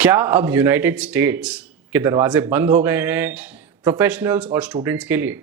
क्या अब United states के दरवाजे बंद हो गए हैं प्रोफेशनल्स और स्टूडेंट्स के लिए?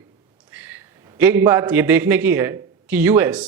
एक बात ये देखने की है कि यूएस,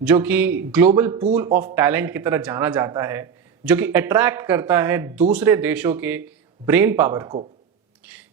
जो कि ग्लोबल पूल ऑफ टैलेंट की तरह जाना जाता है, जो कि अट्रैक्ट करता है दूसरे देशों के ब्रेन पावर को,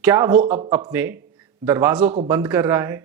क्या वो अब अपने दरवाजों को बंद कर रहा है?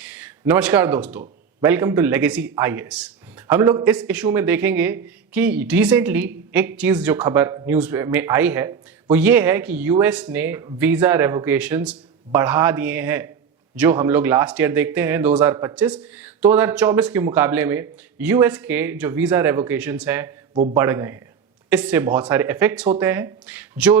नमस्कार दोस्तों, वेलकम टू लेगेसी आईएएस। हम लोग इस इशू में देखेंगे कि रिसेंटली एक चीज जो खबर न्यूज में आई है वो ये है कि यूएस ने वीजा रेवोकेशंस बढ़ा दिए हैं। जो हम लोग लास्ट ईयर देखते हैं 2025-2024 के मुकाबले में यूएस के जो वीजा रेवोकेशंस हैं वो बढ़ गए हैं। इससे बहुत सारे इफेक्ट्स होते हैं। जो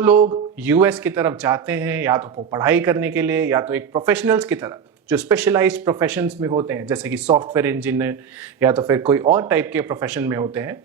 लोग यूएस की तरफ जाते हैं या तो वो पढ़ाई करने के लिए या तो एक प्रोफेशनल्स की तरह जो स्पेशलाइज्ड प्रोफेशंस में होते हैं, जैसे कि सॉफ्टवेयर इंजीनियर या तो फिर कोई और टाइप के प्रोफेशन में होते हैं,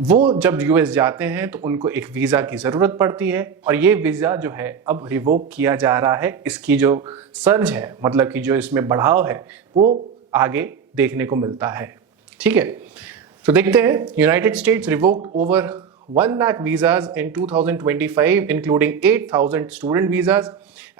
वो जब यूएस जाते हैं तो उनको एक वीज़ा की ज़रूरत पड़ती है और ये वीज़ा जो है अब रिवोक किया जा रहा है। इसकी जो सर्ज है, मतलब कि जो इसमें बढ़ाव है, वो आगे देखने को मिलता है। ठीक है, तो देखते हैं। United states revoked over 1 lakh visas in 2025, including 8,000 student visas.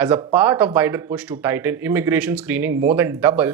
As a part of wider push to tighten immigration screening, more than double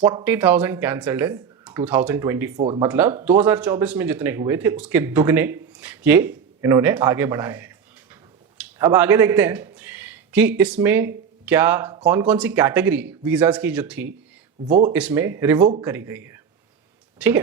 40,000 cancelled in 2024. मतलब 2024 में जितने हुए थे उसके दुगने ये इन्होंने आगे बढ़ाए हैं। अब आगे देखते हैं कि इसमें क्या कौन कौन सी कैटेगरी वीजास की जो थी वो इसमें रिवोक करी गई है। ठीक है,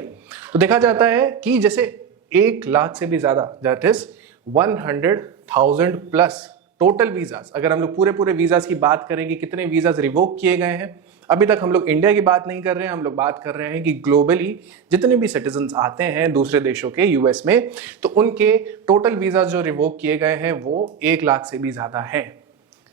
तो देखा जाता है कि जैसे 1 लाख से भी ज्यादा, that is 100,000 plus total visas. अगर हम लोग पूरे वीजास की बात करेंगे, कितने वीजास रिवोक किए गए हैं, अभी तक हम लोग इंडिया की बात नहीं कर रहे हैं, हम लोग बात कर रहे हैं कि ग्लोबली जितने भी सिटीजन्स आते हैं दूसरे देशों के यूएस में, तो उनके टोटल वीजास जो रिवोक किए गए हैं वो 1 लाख से भी ज्यादा है।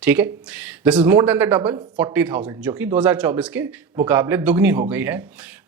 ठीक है, this is more than the double 40,000, जो कि 2024 के मुकाबले दुगनी हो गई है।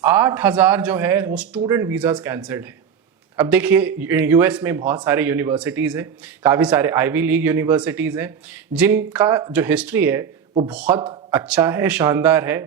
8,000 जो है वो स्टूडेंट वीजास कैंसल्ड है। अब देखिए, यूएस में बहुत सारे यूनिवर्सिटीज़ हैं, काफ़ी सारे आईवी लीग यूनिवर्सिटीज़ हैं जिनका जो हिस्ट्री है वो बहुत अच्छा है, शानदार है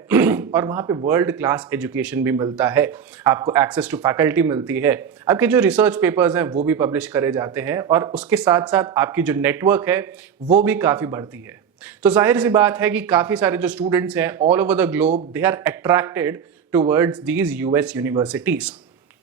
और वहाँ पे वर्ल्ड क्लास एजुकेशन भी मिलता है, आपको एक्सेस टू फैकल्टी मिलती है, आपके जो रिसर्च पेपर्स हैं वो भी पब्लिश करे जाते हैं और उसके साथ साथ आपकी जो नेटवर्क है वो भी काफ़ी बढ़ती है। तो जाहिर सी बात है कि काफ़ी सारे जो स्टूडेंट्स हैं all over the globe, they are attracted towards these US universities.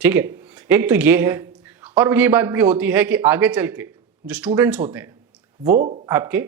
ठीक है, एक तो ये है, और ये बात भी होती है कि आगे चल के जो स्टूडेंट्स होते हैं वो आपके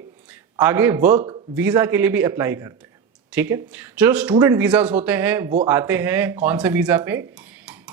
आगे वर्क वीजा के लिए भी अप्लाई करते हैं। ठीक है, जो स्टूडेंट वीजास होते हैं वो आते हैं कौन से वीजा पे?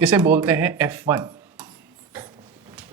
इसे बोलते हैं F1।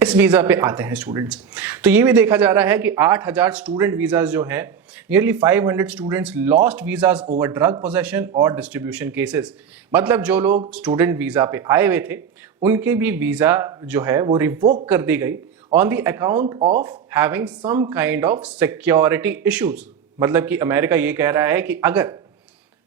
इस वीजा पे आते हैं स्टूडेंट्स। तो ये भी देखा जा रहा है कि 8,000 स्टूडेंट वीजास जो हैं, nearly 500 students lost visas over drug possession और डिस्ट्रीब्यूशन केसेस। मतलब जो लोग स्टूडेंट वीजा पे आए हुए थे उनके भी वीजा जो है वो रिवोक कर दी गई on the account of having some kind of security issues. मतलब कि अमेरिका ये कह रहा है कि अगर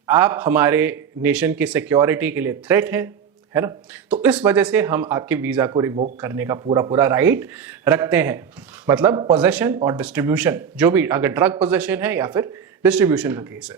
आप हमारे नेशन के सिक्योरिटी के लिए थ्रेट हैं, है ना, तो इस वजह से हम आपके वीजा को रिवोक करने का पूरा राइट रखते हैं। मतलब पोजेशन और डिस्ट्रीब्यूशन, जो भी, अगर ड्रग पोजेशन है या फिर डिस्ट्रीब्यूशन का केस है।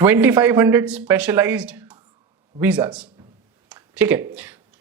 2500 स्पेशलाइज्ड वीजास। ठीक है,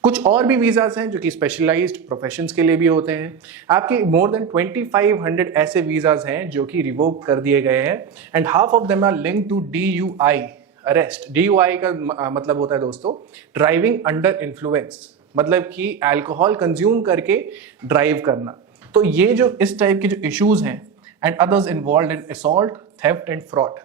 कुछ और भी वीजास हैं जो कि स्पेशलाइज्ड प्रोफेशंस के लिए भी होते हैं। आपके मोर देन 2500 ऐसे वीजास हैं जो कि रिवोक कर दिए गए हैं and half of them are linked to DUI arrest. DUI का मतलब होता है दोस्तों ड्राइविंग अंडर इन्फ्लुएंस, मतलब कि अल्कोहल कंज्यूम करके ड्राइव करना। तो ये जो इस टाइप के जो इश्यूज हैं and others involve in assault, theft and fraud.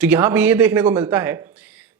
तो यहां भी ये देखने को मिलता है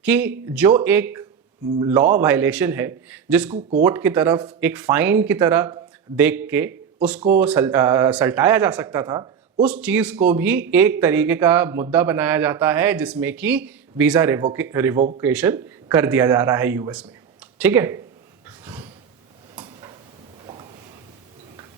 कि जो एक लॉ वायलेशन है जिसको कोर्ट की तरफ एक फाइन की तरह देख के उसको सल्टाया जा सकता था, उस चीज को भी एक तरीके का मुद्दा बनाया जाता है जिसमें कि वीजा रिवोकेशन कर दिया जा रहा है यूएस में। ठीक है,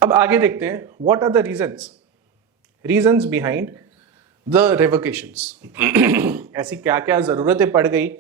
अब आगे देखते हैं what are the reasons behind the revocations. ऐसी क्या क्या जरूरतें पड़ गई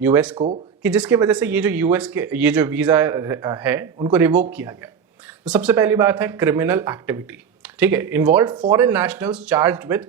यूएस को कि जिसके वजह से ये जो यूएस के ये जो वीजा है उनको रिवोक किया गया। तो सबसे पहली बात है क्रिमिनल एक्टिविटी। ठीक है, involve foreign nationals charged with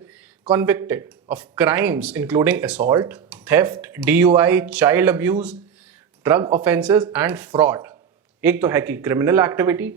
convicted of crimes including assault, theft, DUI, child abuse, drug offences and fraud. एक तो है कि क्रिमिनल एक्टिविटी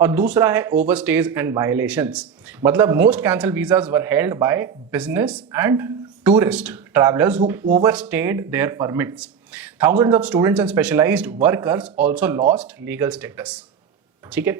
और दूसरा है ओवरस्टेज एंड वायलेशंस, मतलब most cancel visas were held by business and tourist travellers who overstayed their permits. Thousands of students and specialized workers also lost legal status। ठीक है,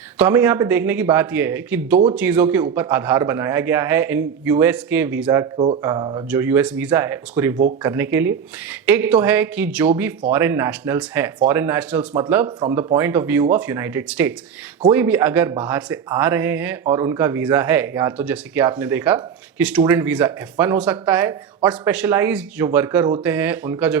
तो हमें यहाँ पे देखने की बात यह है कि दो चीजों के ऊपर आधार बनाया गया है इन यूएस के वीजा को, जो यूएस वीजा है उसको रिवोक करने के लिए। एक तो है कि जो भी फॉरेन नेशनल्स हैं, फॉरेन नेशनल्स मतलब from the point of view of United states, कोई भी अगर बाहर से आ रहे हैं और उनका वीजा है, या तो जैसे कि आपने देखा कि स्टूडेंट वीजा F1 हो सकता है, और स्पेशलाइज्ड जो वर्कर होते हैं उनका जो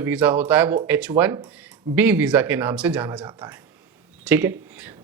वीजा होता है वो H1B वीजा के नाम से जाना जाता है। ठीक है,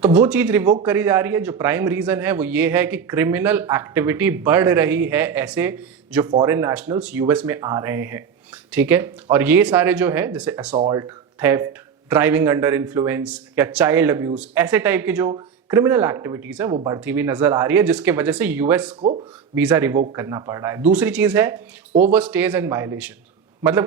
तो वो चीज रिवोक करी जा रही है। जो प्राइम रीजन है वो ये है कि क्रिमिनल एक्टिविटी बढ़ रही है ऐसे जो फॉरेन नेशनल्स यूएस में आ रहे हैं। ठीक है, और ये सारे जो है जैसे assault, theft, driving under influence या चाइल्ड अब्यूज, ऐसे टाइप की जो क्रिमिनल एक्टिविटीज है वो बढ़ती हुई नजर आ रही है, जिसके वजह से यूएस को वीजा रिवोक करना पड़ रहा है। दूसरी चीज है ओवरस्टेज एंड वायलेशन, मतलब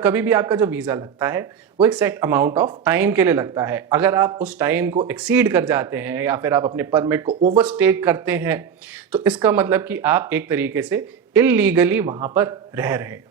कभी भी आपका जो वीजा लगता है वो एक सेट अमाउंट ऑफ टाइम के लिए लगता है। अगर आप उस टाइम को एक्सीड कर जाते हैं या फिर आप अपने परमिट को ओवरस्टे करते हैं तो इसका मतलब कि आप एक तरीके से इलीगली वहां पर रह रहे हैं,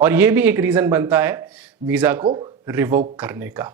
और ये भी एक रीजन बनता है वीजा को रिवोक करने का।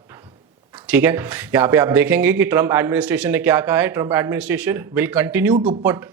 ठीक है, यहाँ पे आप देखेंगे कि ट्रंप एडमिनिस्ट्रेशन ने क्या कहा है। Trump administration will continue to put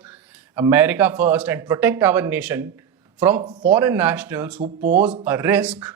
America first and protect our nation from foreign nationals who pose a risk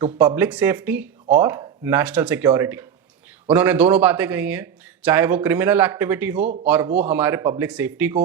to public safety और national security। उन्होंने दोनों बातें कही हैं, चाहे वो क्रिमिनल एक्टिविटी हो और वो हमारे पब्लिक सेफ्टी को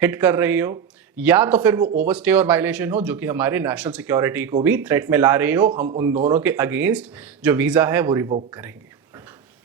हिट कर रही हो, या तो फिर वो ओवरस्टे और वायलेशन हो जो कि हमारे नेशनल सिक्योरिटी को भी थ्रेट में ला रही हो। हम उन दोनों के अगेंस्ट जो वीजा है वो रिवोक करेंगे।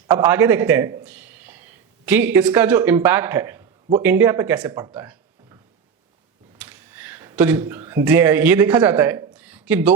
अब आगे देखते हैं कि इसका जो इम्पैक्ट है वो इंडिया पे कैसे पड़ता है। तो ये देखा जाता है कि दो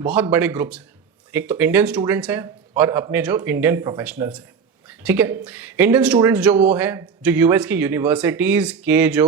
बहुत बड़े ग्रुप्स हैं, एक तो इंडियन स्टूडेंट्स हैं और अपने जो इंडियन प्रोफेशनल्स हैं। ठीक है, इंडियन स्टूडेंट्स जो वो हैं जो यूएस की यूनिवर्सिटीज़ के जो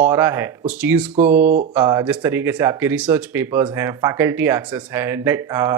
ऑरा है उस चीज़ को, जिस तरीके से आपके रिसर्च पेपर्स हैं, फैकल्टी एक्सेस है,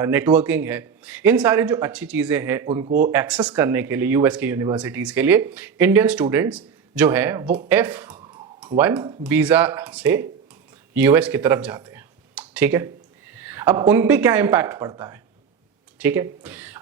नेटवर्किंग है, इन सारे जो अच्छी चीज़ें हैं उनको एक्सेस करने के लिए यूएस के यूनिवर्सिटीज़ के लिए इंडियन स्टूडेंट्स जो है वो F1 वीज़ा से यूएस की तरफ जाते हैं। ठीक है, अब उन पे क्या इंपैक्ट पड़ता है। ठीक है,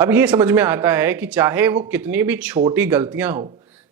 अब ये समझ में आता है कि चाहे वो कितनी भी छोटी गलतियां हो,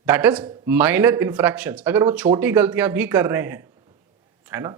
दैट इज माइनर इन्फ्रैक्शंस, अगर वो छोटी गलतियां भी कर रहे हैं, है ना,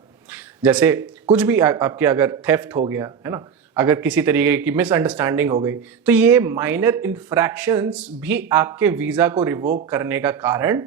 जैसे कुछ भी आपके अगर थेफ्ट हो गया है ना, अगर किसी तरीके की मिसअंडरस्टैंडिंग हो गई, तो ये माइनर इन्फ्रैक्शंस भी आपके वीजा को रिवोक करने का कारण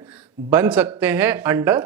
बन सकते हैं under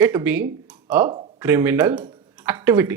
it being a criminal activity.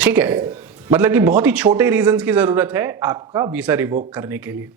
ठीक है, मतलब कि बहुत ही छोटे रीजंस की जरूरत है आपका वीजा रिवोक करने के लिए।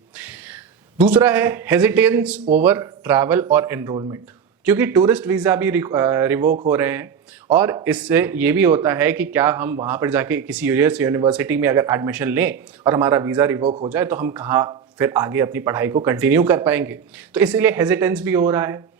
दूसरा है हेजिटेंस ओवर ट्रैवल और एनरोलमेंट, क्योंकि टूरिस्ट वीजा भी रिवोक हो रहे हैं, और इससे ये भी होता है कि क्या हम वहां पर जाके किसी यूनिवर्सिटी में अगर एडमिशन लें और हमारा वीजा रिवोक हो जाए तो हम कहाँ फिर आगे अपनी पढ़ाई को कंटिन्यू कर पाएंगे, तो इसीलिए हेजिटेंस भी हो रहा है।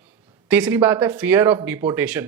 तीसरी बात है फियर ऑफ डिपोर्टेशन,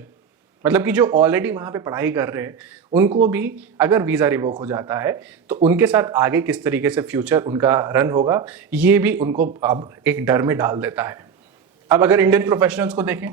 मतलब कि जो ऑलरेडी वहां पे पढ़ाई कर रहे हैं उनको भी अगर वीजा रिवोक हो जाता है तो उनके साथ आगे किस तरीके से फ्यूचर उनका रन होगा, ये भी उनको अब एक डर में डाल देता है। अब अगर इंडियन प्रोफेशनल्स को देखें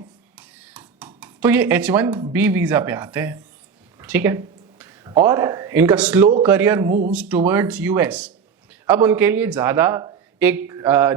तो ये H1B वीजा पे आते हैं। ठीक है, और इनका slow career moves towards US. अब उनके लिए ज्यादा एक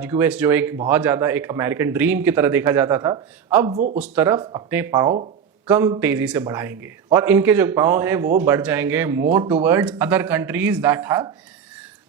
यूएस जो एक बहुत ज्यादा एक अमेरिकन ड्रीम की तरह देखा जाता था, अब वो उस तरफ अपने पांव कम तेजी से बढ़ाएंगे, और इनके जो पांव हैं वो बढ़ जाएंगे more towards other countries that have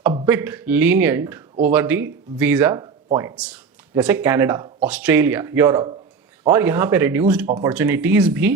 a bit lenient over the visa points, जैसे कनाडा, ऑस्ट्रेलिया, यूरोप, और यहाँ पे रिड्यूस्ड अपॉर्चुनिटीज भी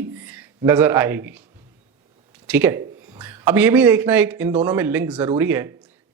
नजर आएगी। ठीक है, अब ये भी देखना एक इन दोनों में लिंक जरूरी है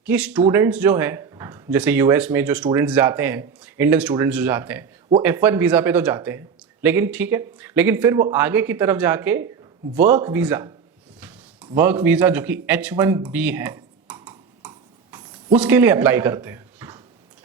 कि स्टूडेंट्स जो हैं, जैसे यूएस में जो स्टूडेंट्स जाते हैं, इंडियन स्टूडेंट्स जो जाते हैं वो F1 वीजा पे तो जाते हैं, लेकिन ठीक है, लेकिन फिर वो आगे की तरफ जाके वर्क वीजा जो कि H1B है उसके लिए अप्लाई करते हैं,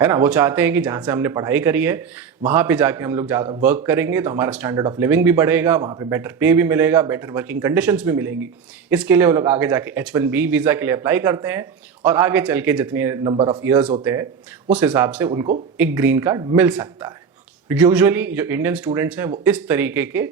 है ना। वो चाहते हैं कि जहां से हमने पढ़ाई करी है वहां पे जाके हम लोग ज्यादा वर्क करेंगे तो हमारा स्टैंडर्ड ऑफ लिविंग भी बढ़ेगा, वहां पे बेटर पे भी मिलेगा, बेटर वर्किंग कंडीशंस भी मिलेंगी। इसके लिए वो लोग आगे जाके H1B वीजा के लिए अप्लाई करते हैं, और आगे चल के जितने नंबर ऑफ ईयर्स होते हैं उस हिसाब से उनको एक ग्रीन कार्ड मिल सकता है। यूजुअली जो इंडियन स्टूडेंट्स हैं वो इस तरीके के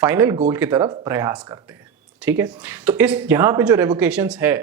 फाइनल गोल की तरफ प्रयास करते हैं, ठीक है। तो इस यहाँ पे जो रेवोकेशंस है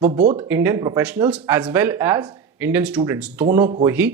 वो both Indian professionals as well as Indian students दोनों को ही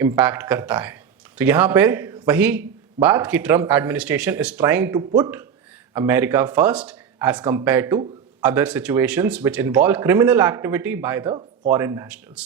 इम्पैक्ट करता है। तो यहाँ पे वही बात कि Trump administration is trying to put America first as compare to other situations which involve criminal activity by the foreign nationals.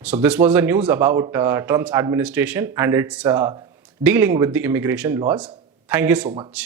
So this was the news about Trump's administration and its dealing with the immigration laws. Thank you so much.